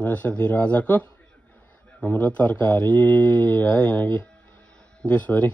साथीहरु आजको हाम्रो तरकारी है यहाँकी देशभरि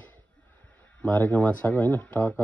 मारेको माछाको हैन टक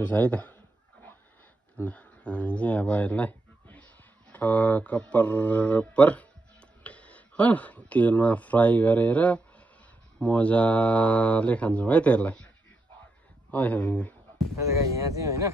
रहेछ है त। हामी चाहिँ अब यसलाई ठक पर तेलमा फ्राई गरेर मजाले खान्छौँ है त्यसलाई। यहाँ चाहिँ हैन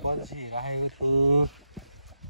बल्छी राखेको छु,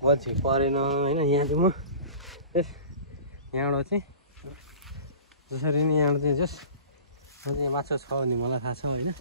बल्छी परेन हैन। यहाँ चाहिँ म यहाँबाट चाहिँ जसरी नै यहाँबाट चाहिँ यहाँ माछा छ भने मलाई थाहा छ हैन। म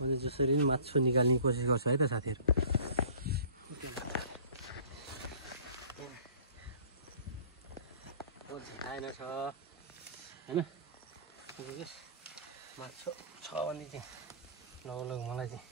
चाहिँ जसरी नि माछा निकाल्ने कोसिस गर्छु है त साथीहरु। बल्छी खाएन छ हैन। माछा छ भने चाहिँ लगभग मलाई चाहिँ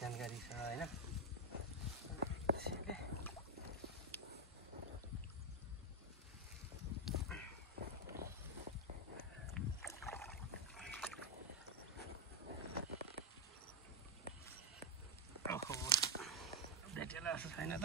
जानकारी छ हैन। भेटेला जस्तो छैन त।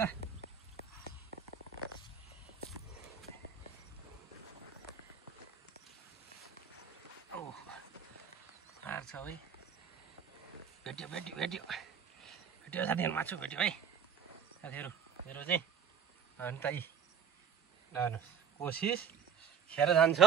छ है। भेट्यो साथीहरु, माछु भेट्यो है साथीहरु। मेरो चाहिँ अन्त कोसिस खेर जान्छ।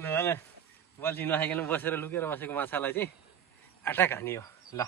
ल बल्छी नखाइकन बसेर लुकेर बसेको माछालाई चाहिँ अट्याक हान्ने हो। ल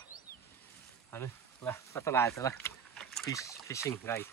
ल कस्तो लागेको छ ल फिसिङ गाइस।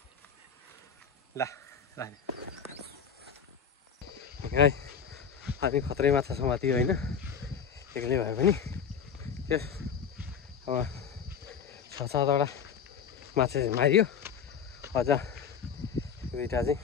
ल है हामी खत्रै माछा समातियो होइन। एक्लै भए पनि त्यस अब 6-7वटा माछा चाहिँ मारियो। अझ दुईटा चाहिँ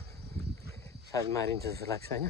सायद मारिन्छ जस्तो लाग्छ होइन।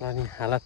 अनि हालत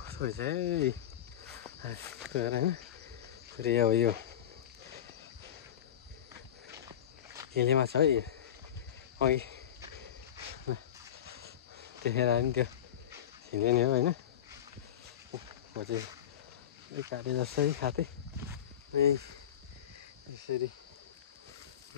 कस्तो रहेछ है होइन। फेरि अब यो केले माछा है। अघि देखेर नि त्यो छिने नि हो होइन। म चाहिँ काटे जस्तै खाँदै यसरी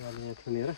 यहाँ थुनेर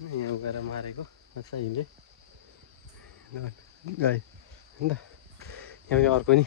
यहाँ उगाएर मारेको माछा हिले गए होइन त। यहाँ अर्को नि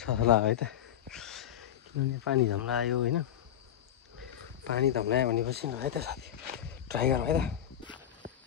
छ होला है त। किनभने पानी धम्लायो होइन। पानी धम्लायो भनेपछि न है त साथी ट्राई गरौँ है त।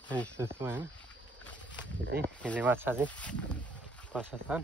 यसमा होइन यसले माछा चाहिँ पर्छ स्थान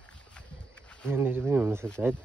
यहाँनिर पनि हुनसक्छ है त।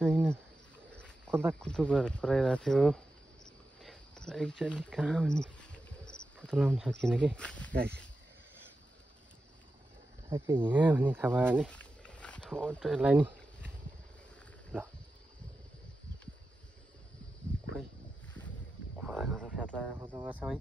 होइन कता कुतो गरेर कराइरहेको थियो तर एक्ज्याक्टली कहाँ भन्ने पत्ता लगाउन सकिनँ कि गाइस। ठ्याक्कै यहाँ भन्ने थाहा पायो भने छोटो यसलाई नि ल खोइ खोलाको त फ्याट लगाएर फोटो गर्छ है।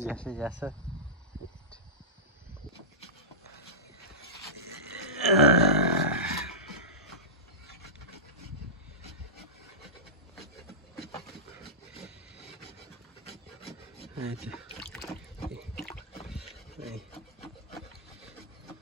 ज्यास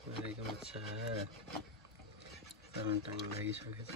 मारेको माछा टाङ लागिसकेछ।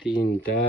तीनटा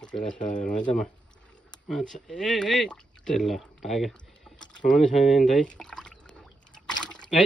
केटा छ है त म अच्छा ए ल भाग्यो समानै छैन नि त है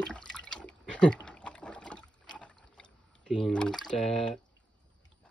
तीनटा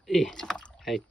ए हाइट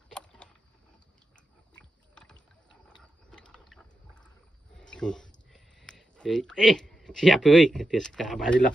ए च्याप्यो है त्यसको बाजी ल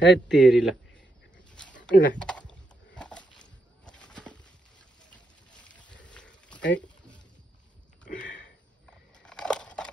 है तेरी ल ल है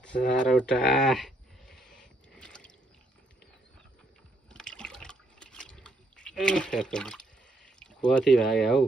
चारवटा कति भाग्यो हौ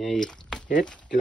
यही हेट ल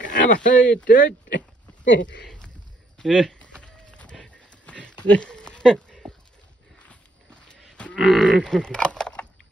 कहाँ भयो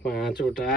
पाँचवटा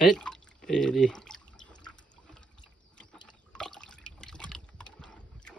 है फेरि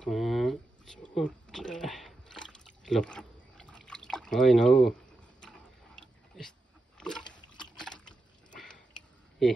पाँचवटा ल होइन हौ ए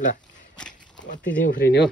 ल कति चाहिँ उफ्रिने हो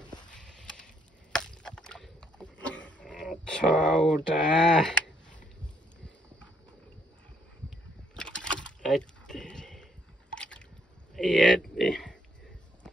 छवटा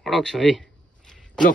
अडक छ है ल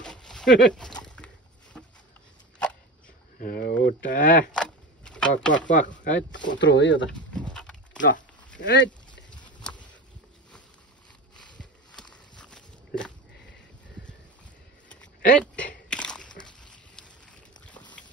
एउटा पक पक पक है कत्रो हो यो त ल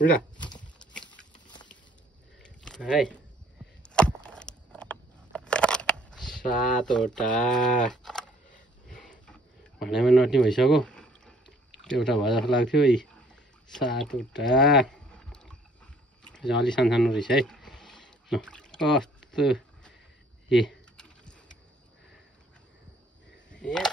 ल है सातवटा भनेमा नट्ने भइसक्यो एउटा भए जस्तो लाग्थ्यो है सातवटा अलि सानो रहेछ है कस्तो ए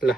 ल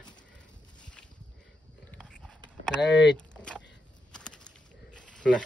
ल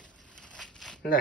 ल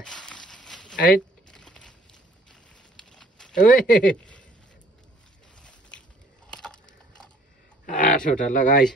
आठवटा ल गाइस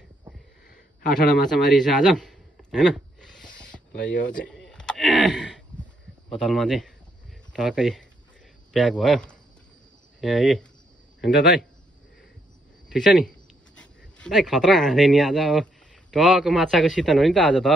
आठवटा माछा मारिछ आज होइन ल यो चाहिँ बोतलमा चाहिँ टक्कै प्याक भयो यही होइन त दाइ ठिक छ नि दाइ खतरा हाँस्दै नि आज अब टक्क माछाको सितन हो नि त आज त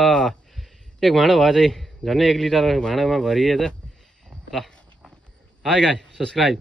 एक भाँडो भयो चाहिँ झन्डै 1 लिटर भाँडामा भरिएछ ल high guys subscribe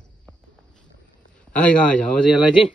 high guys अब चाहिँ यसलाई चाहिँ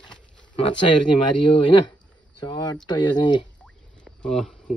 माछाहरू चाहिँ मारियो होइन चट्ट यो चाहिँ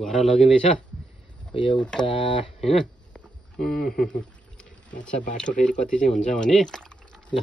घर लगिँदैछ एउटा होइन माछा बाटो फेरि कति चाहिँ हुन्छ भने ल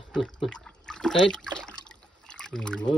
हो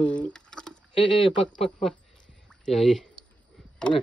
ए पक पक पक यही होइन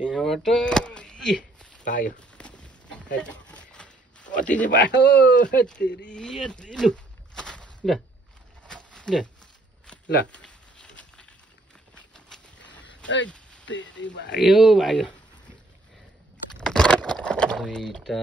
यहाँबाट भाग्यो कति चाहिँ बाटो तेरि लु ल ल ल तेरि भाग्यो भाग्यो दुईटा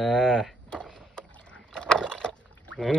होइन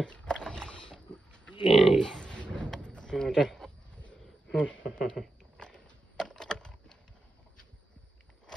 एउटा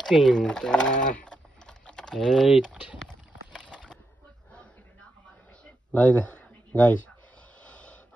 तीनटा एट गाइस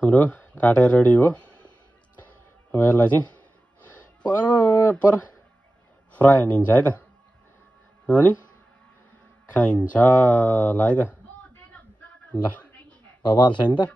हाम्रो काटेर रेडी हो अब यसलाई चाहिँ पर फ्राई हानिन्छ है त अनि खाइन्छ ल है त ल बवाल छ नि त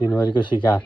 दिनभरिको शिकार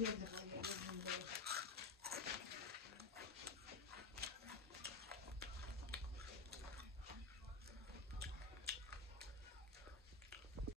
Yes,